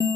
Hello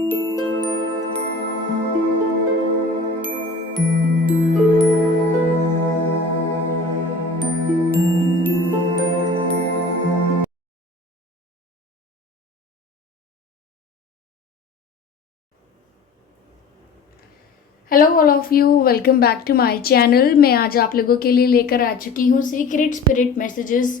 all of you, welcome back to my channel. मैं आज आप लोगों के लिए लेकर आ चुकी हूँ सीक्रेट स्पिरिट मैसेजेस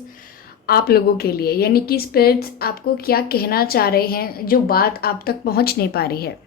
आप लोगों के लिए, यानी कि स्पिरिट्स आपको क्या कहना चाह रहे हैं जो बात आप तक पहुँच नहीं पा रही है।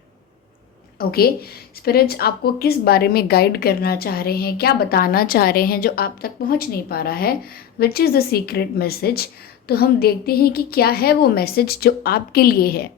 ओके, स्पिरिट्स आपको किस बारे में गाइड करना चाह रहे हैं, क्या बताना चाह रहे हैं जो आप तक पहुँच नहीं पा रहा है, which is the secret message. तो हम देखते हैं कि क्या है वो मैसेज जो आपके लिए है।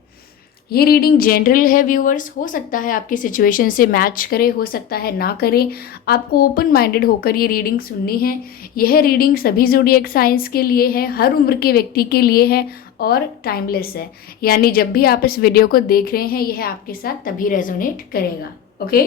ये रीडिंग जनरल है व्यूअर्स, हो सकता है आपकी सिचुएशन से मैच करे, हो सकता है ना करे। आपको ओपन माइंडेड होकर ये रीडिंग सुननी है। यह रीडिंग सभी ज़ोडिएक साइंस के लिए है, हर उम्र के व्यक्ति के लिए है और टाइमलेस है। यानी जब भी आप इस वीडियो को देख रहे हैं यह आपके साथ तभी रेजोनेट करेगा। ओके,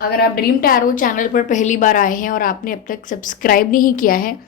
अगर आप ड्रीम टैरो चैनल पर पहली बार आए हैं और आपने अब तक सब्सक्राइब नहीं किया है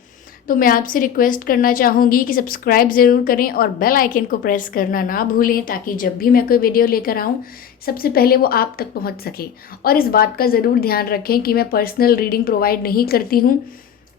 तो मैं आपसे रिक्वेस्ट करना चाहूँगी कि सब्सक्राइब ज़रूर करें और बेल आइकन को प्रेस करना ना भूलें, ताकि जब भी मैं कोई वीडियो लेकर आऊँ सबसे पहले वो आप तक पहुँच सके। और इस बात का ज़रूर ध्यान रखें कि मैं पर्सनल रीडिंग प्रोवाइड नहीं करती हूँ।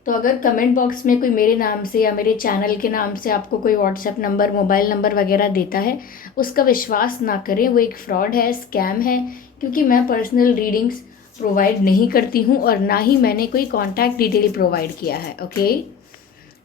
तो अगर कमेंट बॉक्स में कोई मेरे नाम से या मेरे चैनल के नाम से आपको कोई व्हाट्सएप नंबर, मोबाइल नंबर वगैरह देता है, उसका विश्वास ना करें, वो एक फ्रॉड है, स्कैम है। क्योंकि मैं पर्सनल रीडिंग्स प्रोवाइड नहीं करती हूँ और ना ही मैंने कोई कॉन्टैक्ट डिटेल प्रोवाइड किया है। ओके,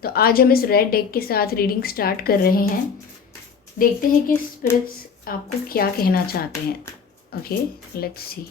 तो आज हम इस रेड डेक के साथ रीडिंग स्टार्ट कर रहे हैं। देखते हैं कि स्पिरिट्स आपको क्या कहना चाहते हैं। Okay, let's see.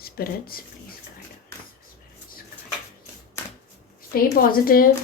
Spirits please guide us, stay positive.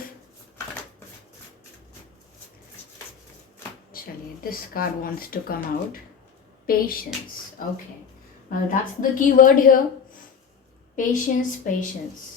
चलिए, this card wants to come out, patience. Okay, that's the key word here, patience, patience.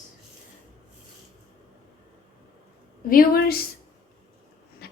Viewers,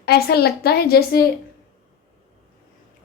ऐसा लगता है जैसे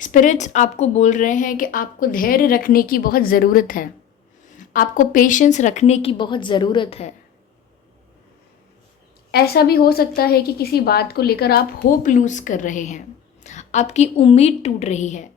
स्पिरिट्स आपको बोल रहे हैं कि आपको धैर्य रखने की बहुत ज़रूरत है, आपको पेशेंस रखने की बहुत ज़रूरत है। ऐसा भी हो सकता है कि किसी बात को लेकर आप होप लूज़ कर रहे हैं, आपकी उम्मीद टूट रही है।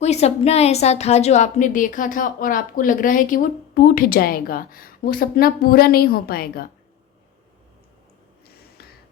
कोई सपना ऐसा था जो आपने देखा था और आपको लग रहा है कि वो टूट जाएगा, वो सपना पूरा नहीं हो पाएगा।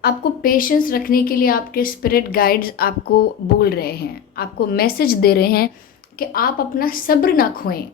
आपको पेशेंस रखने के लिए आपके स्पिरिट गाइड्स आपको बोल रहे हैं, आपको मैसेज दे रहे हैं कि आप अपना सब्र ना खोएं।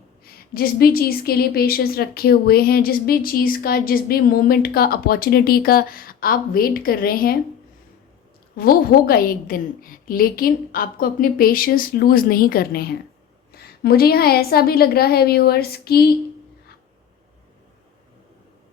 जिस भी चीज़ के लिए पेशेंस रखे हुए हैं, जिस भी चीज़ का, जिस भी मोमेंट का, अपॉर्चुनिटी का आप वेट कर रहे हैं, वो होगा एक दिन। लेकिन आपको अपने पेशेंस लूज़ नहीं करने हैं। मुझे यहाँ ऐसा भी लग रहा है व्यूअर्स कि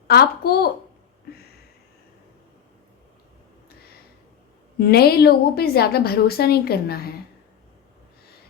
आपको नए लोगों पे ज़्यादा भरोसा नहीं करना है।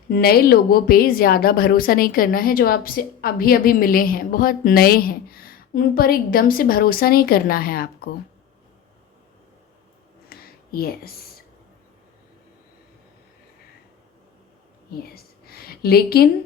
नए लोगों पे ज़्यादा भरोसा नहीं करना है, जो आपसे अभी अभी मिले हैं, बहुत नए हैं, उन पर एकदम से भरोसा नहीं करना है आपको। Yes, yes. लेकिन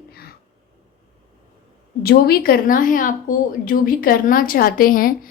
जो भी करना है आपको, जो भी करना चाहते हैं,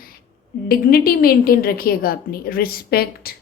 डिग्निटी मेंटेन रखिएगा, अपनी रिस्पेक्ट,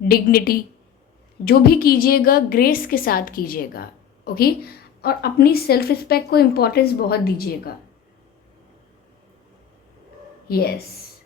डिग्निटी, जो भी कीजिएगा ग्रेस के साथ कीजिएगा। ओके, और अपनी सेल्फ रिस्पेक्ट को इम्पोर्टेंस बहुत दीजिएगा। यस,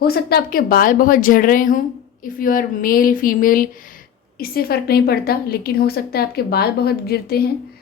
हो सकता है आपके बाल बहुत झड़ रहे हों। If you are male female इससे फ़र्क नहीं पड़ता, लेकिन हो सकता है आपके बाल बहुत गिरते हैं।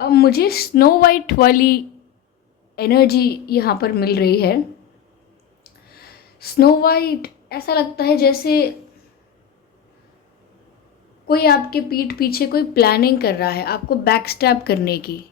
अब मुझे स्नो वाइट वाली एनर्जी यहाँ पर मिल रही है। स्नो वाइट, ऐसा लगता है जैसे कोई आपके पीठ पीछे कोई प्लानिंग कर रहा है आपको बैक स्टैब करने की।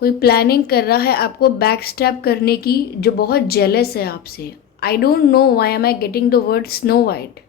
कोई प्लानिंग कर रहा है आपको बैक स्टैब करने की, जो बहुत जेलस है आपसे। I don't know why am I getting the word snow white.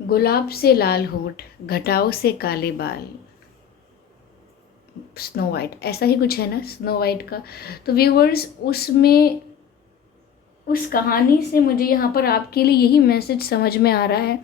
गुलाब से लाल होठ, घटाओ से काले बाल, स्नो वाइट, ऐसा ही कुछ है ना स्नो वाइट का। तो व्यूवर्स, उसमें, उस कहानी से मुझे यहाँ पर आपके लिए यही मैसेज समझ में आ रहा है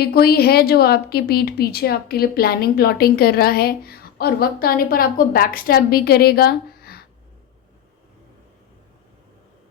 कि कोई है जो आपके पीठ पीछे आपके लिए प्लानिंग प्लॉटिंग कर रहा है और वक्त आने पर आपको बैक स्टैप भी करेगा।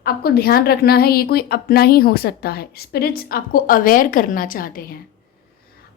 आपको ध्यान रखना है ये कोई अपना ही हो सकता है। स्पिरिट्स आपको अवेयर करना चाहते हैं,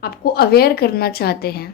आपको अवेयर करना चाहते हैं।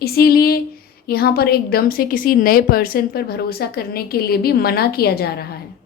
इसीलिए यहाँ पर एकदम से किसी नए पर्सन पर भरोसा करने के लिए भी मना किया जा रहा है।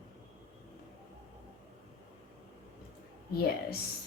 यस,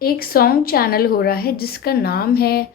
एक सॉन्ग चैनल हो रहा है जिसका नाम है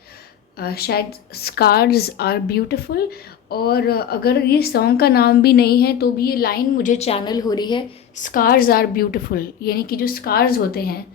शायद स्कार्स आर ब्यूटिफुल। और अगर ये सॉन्ग का नाम भी नहीं है तो भी ये लाइन मुझे चैनल हो रही है, स्कार्स आर ब्यूटिफुल। यानी कि जो स्कार्स होते हैं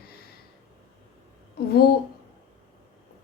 वो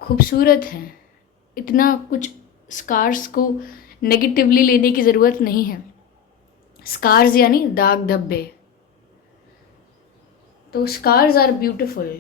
खूबसूरत हैं। इतना कुछ स्कार्स को नेगेटिवली लेने की ज़रूरत नहीं है। स्कार्स यानी दाग धब्बे, तो स्कार्स आर ब्यूटिफुल।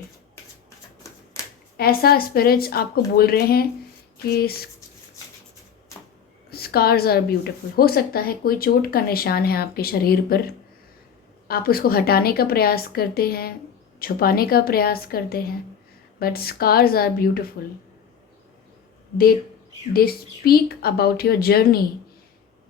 ऐसा स्पिरिट्स आपको बोल रहे हैं कि स्कार्स आर ब्यूटिफुल। हो सकता है कोई चोट का निशान है आपके शरीर पर, आप उसको हटाने का प्रयास करते हैं, छुपाने का प्रयास करते हैं, but scars are beautiful. They speak about your journey,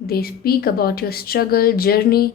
they speak about your struggle journey.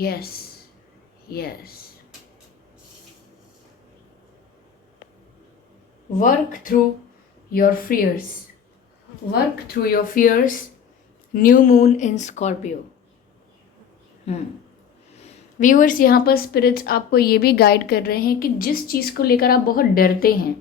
Yes, yes. Work through your fears. Work through your fears. New moon in Scorpio. Viewers, यहाँ पर स्पिरिट्स आपको ये भी guide कर रहे हैं कि जिस चीज़ को लेकर आप बहुत डरते हैं,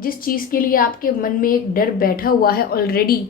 जिस चीज़ के लिए आपके मन में एक डर बैठा हुआ है ऑलरेडी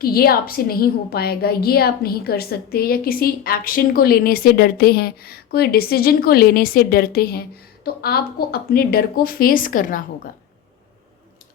कि ये आपसे नहीं हो पाएगा, ये आप नहीं कर सकते, या किसी एक्शन को लेने से डरते हैं, कोई डिसीजन को लेने से डरते हैं, तो आपको अपने डर को फेस करना होगा।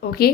ओके,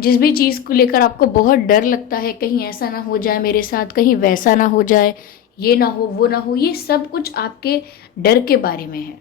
जिस भी चीज़ को लेकर आपको बहुत डर लगता है, कहीं ऐसा ना हो जाए मेरे साथ, कहीं वैसा ना हो जाए, ये ना हो वो ना हो, ये सब कुछ आपके डर के बारे में है।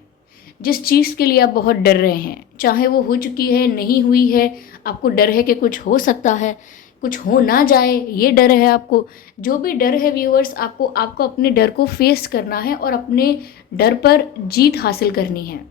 जिस चीज़ के लिए आप बहुत डर रहे हैं, चाहे वो हो चुकी है, नहीं हुई है, आपको डर है कि कुछ हो सकता है, कुछ हो ना जाए, ये डर है आपको। जो भी डर है व्यूअर्स, आपको अपने डर को फेस करना है और अपने डर पर जीत हासिल करनी है।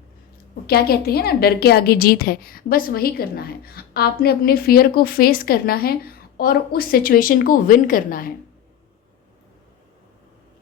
वो क्या कहते हैं ना, डर के आगे जीत है, बस वही करना है। आपने अपने फियर को फेस करना है और उस सिचुएशन को विन करना है।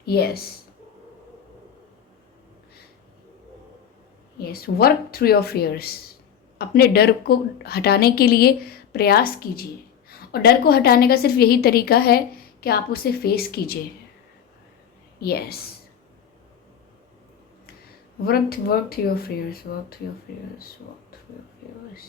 Yes, yes, work through your fears. अपने डर को हटाने के लिए प्रयास कीजिए, और डर को हटाने का सिर्फ यही तरीका है कि आप उसे फेस कीजिए। Yes, work through your fears, work through your fears, work through your fears.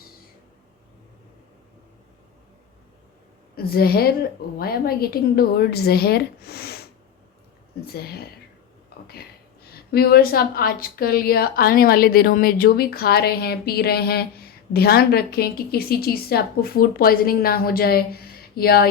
Zahir, why am I getting the word Zahir? Zahir, okay. Viewers, आप आजकल या आने वाले दिनों में जो भी खा रहे हैं, पी रहे हैं, ध्यान रखें कि किसी चीज़ से आपको फूड पॉइजनिंग ना हो जाए, या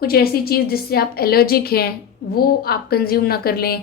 कुछ ऐसी चीज़ जिससे आप एलर्जिक हैं वो आप कंज्यूम ना कर लें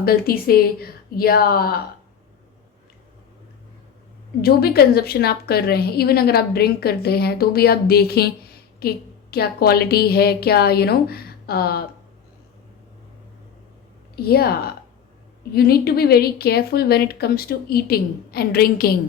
गलती से, या जो भी कंजप्शन आप कर रहे हैं, इवन अगर आप ड्रिंक करते हैं तो भी आप देखें कि क्या क्वालिटी है, क्या you need to be very careful when it comes to eating and drinking.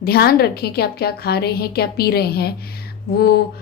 ध्यान रखें कि आप क्या खा रहे हैं, क्या पी रहे हैं, वो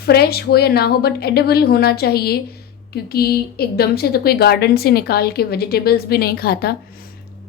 फ्रेश हो या ना हो, बट एडिबल होना चाहिए, क्योंकि एकदम से तो कोई गार्डन से निकाल के वेजिटेबल्स भी नहीं खाता।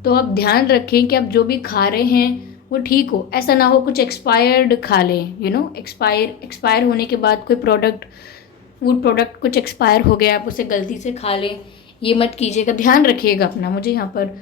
तो आप ध्यान रखें कि आप जो भी खा रहे हैं वो ठीक हो। ऐसा ना हो कुछ एक्सपायर्ड खा लें, एक्सपायर होने के बाद कोई फूड प्रोडक्ट कुछ एक्सपायर हो गया, आप उसे गलती से खा लें, ये मत कीजिएगा। ध्यान रखिएगा अपना। मुझे यहाँ पर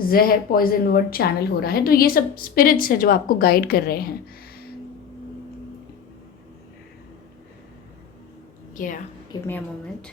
जहर पॉइजन वर्ड चैनल हो रहा है, तो ये सब स्पिरिट्स है जो आपको गाइड कर रहे हैं। Give me a moment.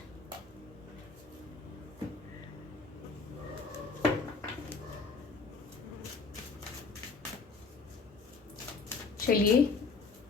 चलिए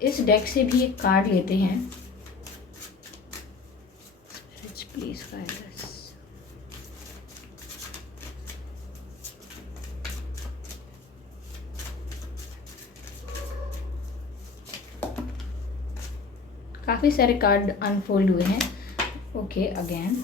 इस डेक से भी एक कार्ड लेते हैं। प्लीज गाइड अस। काफ़ी सारे कार्ड अनफोल्ड हुए हैं। ओके, अगेन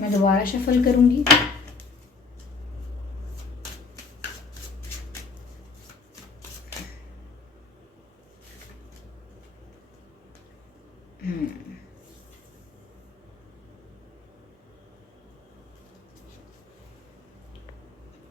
मैं दोबारा शफल करूँगी।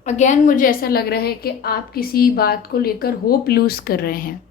अगेन मुझे ऐसा लग रहा है कि आप किसी बात को लेकर होप लूज़ कर रहे हैं,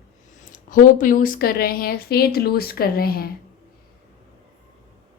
होप लूज़ कर रहे हैं, फेथ लूज़ कर रहे हैं,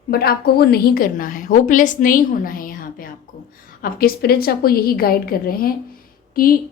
बट आपको वो नहीं करना है, होपलेस नहीं होना है। यहाँ पे आपको आपके स्पिरिट्स आपको यही गाइड कर रहे हैं कि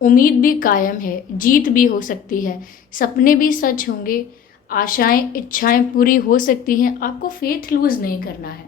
उम्मीद भी कायम है, जीत भी हो सकती है, सपने भी सच होंगे, आशाएं इच्छाएं पूरी हो सकती हैं। आपको फेथ लूज़ नहीं करना है।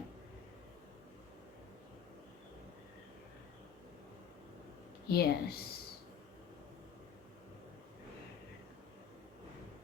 यस,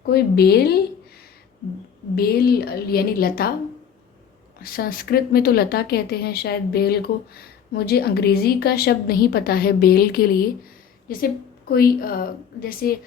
कोई बेल, बेल यानी लता, संस्कृत में तो लता कहते हैं शायद बेल को, मुझे अंग्रेज़ी का शब्द नहीं पता है बेल के लिए। जैसे कोई जैसे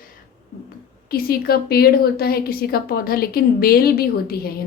किसी का पेड़ होता है, किसी का पौधा, लेकिन बेल भी होती है,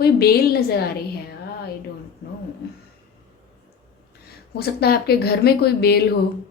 कोई बेल नज़र आ रही है, आई डोंट नो। हो सकता है आपके घर में कोई बेल हो,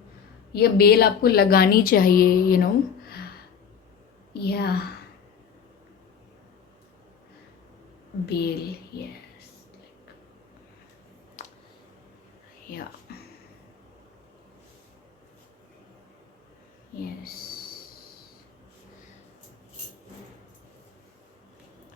या बेल आपको लगानी चाहिए, या बेल, यस, या यस।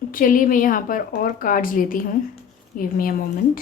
चलिए मैं यहाँ पर और कार्ड्स लेती हूँ, गिव मी अ मोमेंट।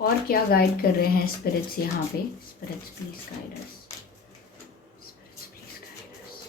और क्या गाइड कर रहे हैं स्पिरिट्स यहाँ पे? Spirits please guide us, spirits please guide us.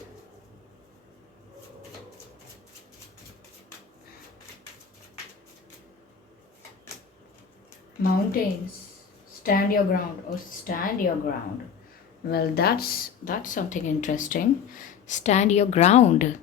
Mountains, stand your ground, or stand your ground. Well, that's something interesting. Stand your ground,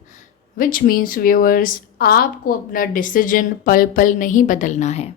which means viewers, आपको अपना decision पल पल नहीं बदलना है।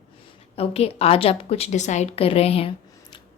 ओके, आज आप कुछ डिसाइड कर रहे हैं,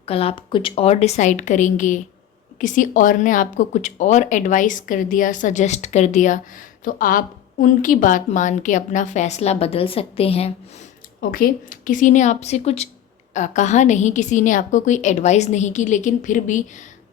कल आप कुछ और डिसाइड करेंगे, किसी और ने आपको कुछ और एडवाइस कर दिया, सजेस्ट कर दिया, तो आप उनकी बात मान के अपना फ़ैसला बदल सकते हैं। ओके, किसी ने आपसे कुछ कहा नहीं, किसी ने आपको कोई एडवाइस नहीं की, लेकिन फिर भी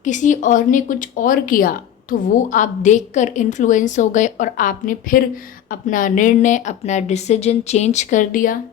किसी और ने कुछ और किया, तो वो आप देखकर इन्फ्लुएंस हो गए और आपने फिर अपना निर्णय, अपना डिसीजन चेंज कर दिया।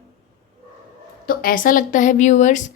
तो ऐसा लगता है व्यूअर्स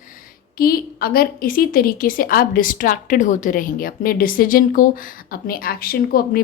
कि अगर इसी तरीके से आप डिस्ट्रैक्टेड होते रहेंगे, अपने डिसीजन को, अपने एक्शन को, अपने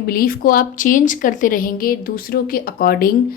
बिलीफ को आप चेंज करते रहेंगे दूसरों के अकॉर्डिंग,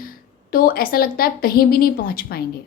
तो ऐसा लगता है आप कहीं भी नहीं पहुंच पाएंगे।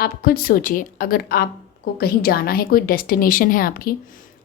आप खुद सोचिए, अगर आपको कहीं जाना है, कोई डेस्टिनेशन है आपकी,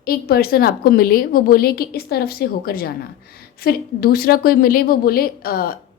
एक पर्सन आपको मिले, वो बोले कि इस तरफ से होकर जाना, फिर दूसरा कोई मिले, वो बोले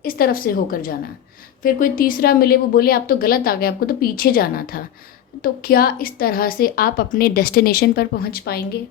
इस तरफ से होकर जाना, फिर कोई तीसरा मिले, वो बोले आप तो गलत आ गए, आपको तो पीछे जाना था। तो क्या इस तरह से आप अपने डेस्टिनेशन पर पहुंच पाएंगे?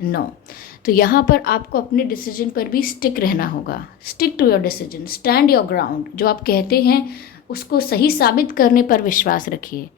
नो। तो यहाँ पर आपको अपने डिसीजन पर भी स्टिक रहना होगा। Stick to your decision, stand your ground. जो आप कहते हैं उसको सही साबित करने पर विश्वास रखिए।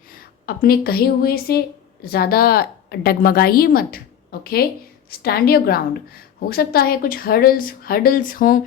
अपने कहे हुए से ज़्यादा डगमगाइए मत। Okay, stand your ground. हो सकता है कुछ हर्डल्स हों,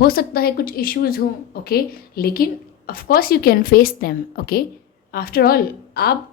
हो सकता है कुछ इश्यूज़ हों, ओके, लेकिन of course you can face them. Okay, after all आप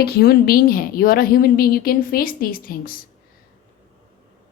एक ह्यूमन बीइंग हैं, you are a human being, you can face these things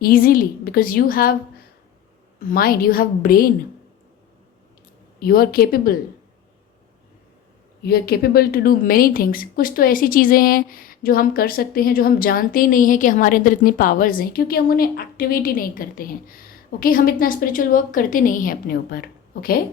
easily because you have mind, you have brain, you are capable to do many things। कुछ तो ऐसी चीज़ें हैं जो हम कर सकते हैं, जो हम जानते ही नहीं हैं कि हमारे अंदर इतनी पावर्स हैं, क्योंकि हम उन्हें एक्टिवेट ही नहीं करते हैं। ओके, हम इतना स्पिरिचुअल वर्क करते नहीं हैं अपने ऊपर। ओके,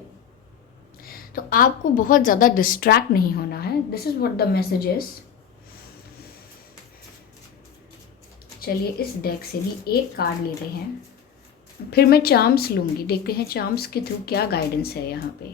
तो आपको बहुत ज़्यादा डिस्ट्रैक्ट नहीं होना है। This is what the message is. चलिए इस डेक से भी एक कार्ड लेते हैं, फिर मैं चार्म्स लूँगी, देखते हैं चार्म्स के थ्रू क्या गाइडेंस है यहाँ पे।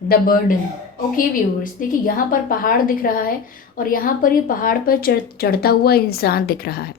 The burden. ओके व्यूअर्स, देखिए यहाँ पर पहाड़ दिख रहा है और यहाँ पर ये पहाड़ पर चढ़ता हुआ इंसान दिख रहा है।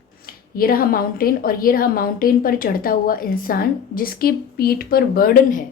ये रहा माउंटेन और ये रहा माउंटेन पर चढ़ता हुआ इंसान जिसकी पीठ पर बर्डन है।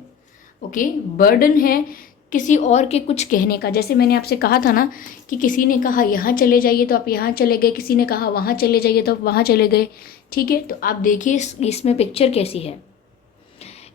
ओके, बर्डन है किसी और के कुछ कहने का। जैसे मैंने आपसे कहा था ना कि किसी ने कहा यहाँ चले जाइए तो आप यहाँ चले गए, किसी ने कहा वहाँ चले जाइए तो आप वहाँ चले गए। ठीक है, तो आप देखिए इसमें पिक्चर कैसी है।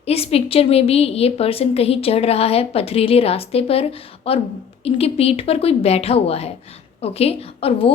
इस पिक्चर में भी ये पर्सन कहीं चढ़ रहा है पथरीले रास्ते पर, और इनकी पीठ पर कोई बैठा हुआ है। ओके, और वो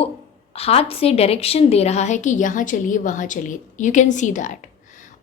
हाथ से डायरेक्शन दे रहा है कि यहाँ चलिए वहाँ चलिए। You can see that.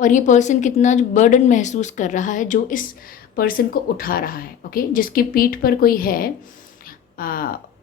और ये पर्सन कितना बर्डन महसूस कर रहा है जो इस पर्सन को उठा रहा है। ओके, जिसकी पीठ पर कोई है,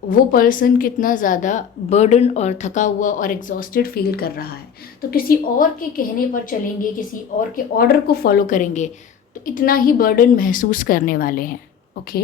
वो पर्सन कितना ज़्यादा बर्डन और थका हुआ और एग्जॉस्टेड फील कर रहा है। तो किसी और के कहने पर चलेंगे, किसी और के ऑर्डर को फॉलो करेंगे तो इतना ही बर्डन महसूस करने वाले हैं। ओके,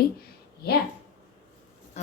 या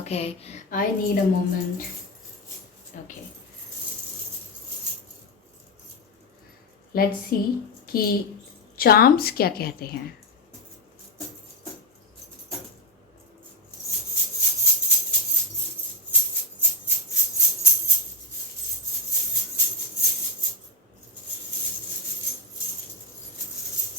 okay, I need a moment. Okay, let's सी कि चार्म्स क्या कहते हैं।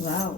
Wow,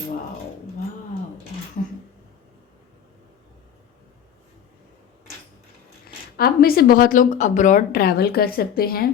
wow, wow. आप में से बहुत लोग अब्रॉड ट्रैवल कर सकते हैं,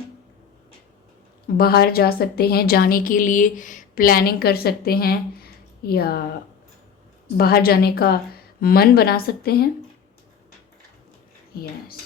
बाहर जा सकते हैं, जाने के लिए प्लानिंग कर सकते हैं, या बाहर जाने का मन बना सकते हैं। Yes,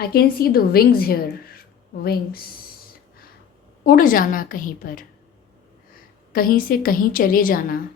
I can see the wings here. Wings, उड़ जाना कहीं पर, कहीं से कहीं चले जाना।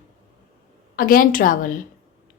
Again travel,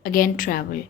again travel.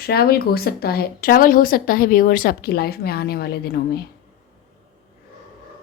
Travel हो सकता है, ट्रैवल हो सकता है व्यूअर्स आपकी लाइफ में आने वाले दिनों में।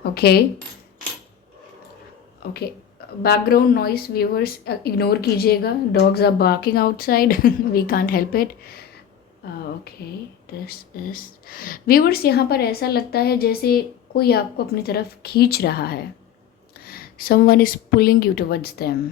Okay, okay, background noise viewers ignore कीजिएगा। Dogs are barking outside, we can't help it. Okay, this is viewers, यहाँ पर ऐसा लगता है जैसे कोई आपको अपनी तरफ खींच रहा है। Someone is pulling you towards them.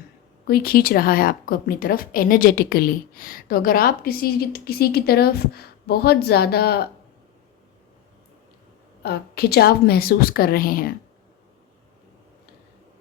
कोई खींच रहा है आपको अपनी तरफ एनर्जेटिकली। तो अगर आप किसी की तरफ बहुत ज़्यादा खिंचाव महसूस कर रहे हैं,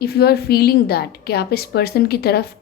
if you are feeling that कि आप इस पर्सन की तरफ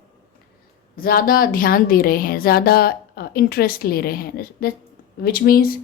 ज़्यादा ध्यान दे रहे हैं, ज़्यादा इंटरेस्ट ले रहे हैं, विच मीन्स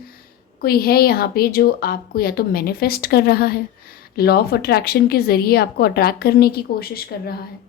कोई है यहाँ पे जो आपको या तो मैनिफेस्ट कर रहा है, लॉ ऑफ अट्रैक्शन के ज़रिए आपको अट्रैक्ट करने की कोशिश कर रहा है।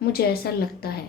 मुझे ऐसा लगता है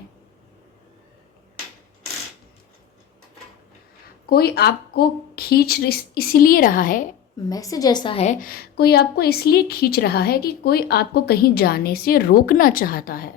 कोई आपको खींच इसलिए रहा है। मैसेज ऐसा है, कोई आपको इसलिए खींच रहा है कि कोई आपको कहीं जाने से रोकना चाहता है।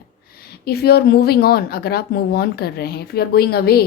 If you are moving on, अगर आप मूव ऑन कर रहे हैं, if you are going away,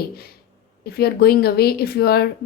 if you are going away, if you are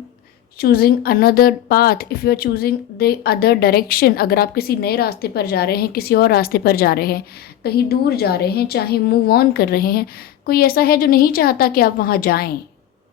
choosing another path, if you are choosing the other direction, अगर आप किसी नए रास्ते पर जा रहे हैं, किसी और रास्ते पर जा रहे हैं, कहीं दूर जा रहे हैं, चाहे मूव ऑन कर रहे हैं, कोई ऐसा है जो नहीं चाहता कि आप वहाँ जाएं,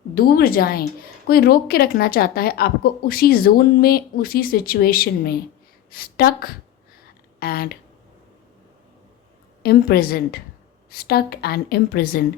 दूर जाएं। कोई रोक के रखना चाहता है आपको उसी जोन में, उसी सिचुएशन में, stuck and imprisoned, stuck and imprisoned.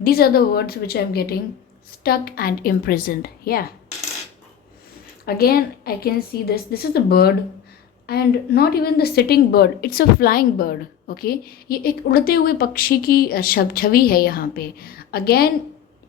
These are the words which I'm getting, stuck and imprisoned. Yeah, again I can see this is the bird, and not even the sitting bird, it's a flying bird. Okay, ये एक उड़ते हुए पक्षी की छवि है यहाँ पे। Again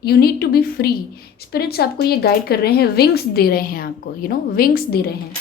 you need to be free. Spirits आपको ये गाइड कर रहे हैं, विंग्स दे रहे हैं आपको, यू नो, विंग्स दे रहे हैं।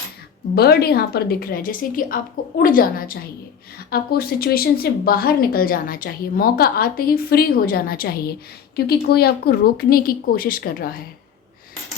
बर्ड यहाँ पर दिख रहा है, जैसे कि आपको उड़ जाना चाहिए, आपको उस सिचुएशन से बाहर निकल जाना चाहिए, मौका आते ही फ्री हो जाना चाहिए, क्योंकि कोई आपको रोकने की कोशिश कर रहा है।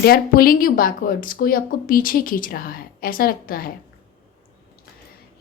They are pulling you backwards, कोई आपको पीछे खींच रहा है, ऐसा लगता है।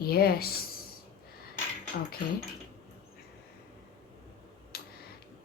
Yes, okay,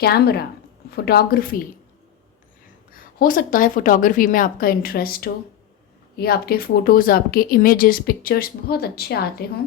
camera, photography. हो सकता है फोटोग्राफी में आपका इंटरेस्ट हो, या आपके फ़ोटोज़, आपके इमेजेस, पिक्चर्स बहुत अच्छे आते हों।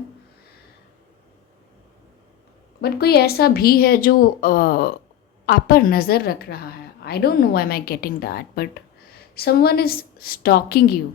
बट कोई ऐसा भी है जो आप पर नज़र रख रहा है। I don't know why I am getting that, but someone is stalking you.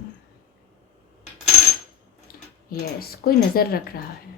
Yes, कोई नज़र रख रहा है,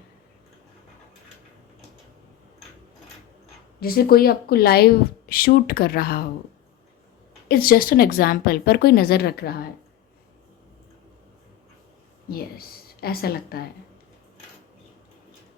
जैसे कोई आपको लाइव शूट कर रहा हो। इट्स जस्ट एन एग्जाम्पल, पर कोई नज़र रख रहा है। यस, ऐसा लगता है।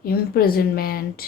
Imprisonment,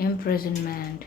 imprisonment,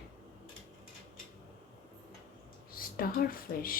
starfish,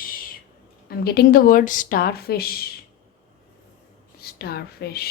I am getting the word starfish, starfish.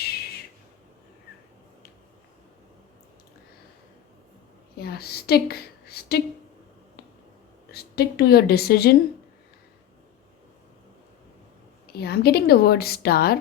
Yeah, stick to your decision. Yeah, I'm getting the word star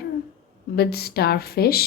with starfish,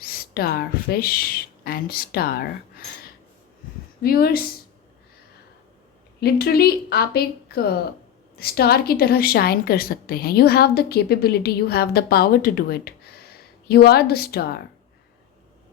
starfish and star. Viewers, literally आप एक स्टार की तरह शाइन कर सकते हैं। You have the capability, you have the power to do it, you are the star.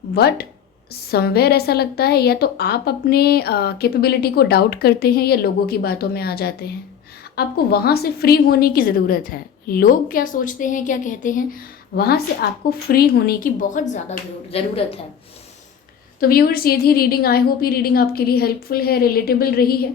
But somewhere ऐसा लगता है या तो आप अपने कैपेबिलिटी को डाउट करते हैं या लोगों की बातों में आ जाते हैं। आपको वहाँ से फ्री होने की ज़रूरत है। लोग क्या सोचते हैं, क्या कहते हैं, वहाँ से आपको फ्री होने की बहुत ज़्यादा ज़रूरत है। तो व्यूअर्स, ये थी रीडिंग। आई होप ये रीडिंग आपके लिए हेल्पफुल है, रिलेटेबल रही है।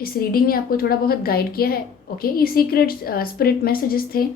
इस रीडिंग ने आपको थोड़ा बहुत गाइड किया है। ओके, ये सीक्रेट स्पिरिट मैसेजेस थे।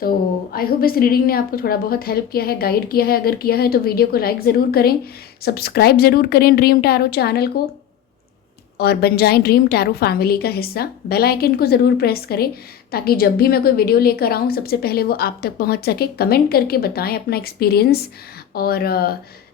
तो आई होप इस रीडिंग ने आपको थोड़ा बहुत हेल्प किया है, गाइड किया है। अगर किया है तो वीडियो को लाइक ज़रूर करें, सब्सक्राइब ज़रूर करें ड्रीम टैरो चैनल को, और बन जाएं ड्रीम टैरो फैमिली का हिस्सा। बेल आइकन को ज़रूर प्रेस करें ताकि जब भी मैं कोई वीडियो लेकर आऊँ सबसे पहले वो आप तक पहुँच सके। कमेंट करके बताएं अपना एक्सपीरियंस, और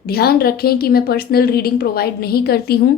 ध्यान रखें कि मैं पर्सनल रीडिंग प्रोवाइड नहीं करती हूँ।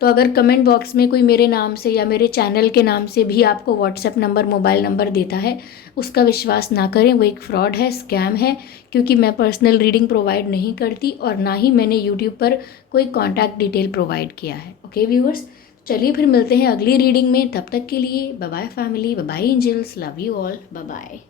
तो अगर कमेंट बॉक्स में कोई मेरे नाम से या मेरे चैनल के नाम से भी आपको व्हाट्सएप नंबर, मोबाइल नंबर देता है, उसका विश्वास ना करें, वो एक फ्रॉड है, स्कैम है। क्योंकि मैं पर्सनल रीडिंग प्रोवाइड नहीं करती और ना ही मैंने यूट्यूब पर कोई कॉन्टैक्ट डिटेल प्रोवाइड किया है। ओके व्यूअर्स, चलिए फिर मिलते हैं अगली रीडिंग में। तब तक के लिए bye bye family, bye bye angels, love you all, bye bye.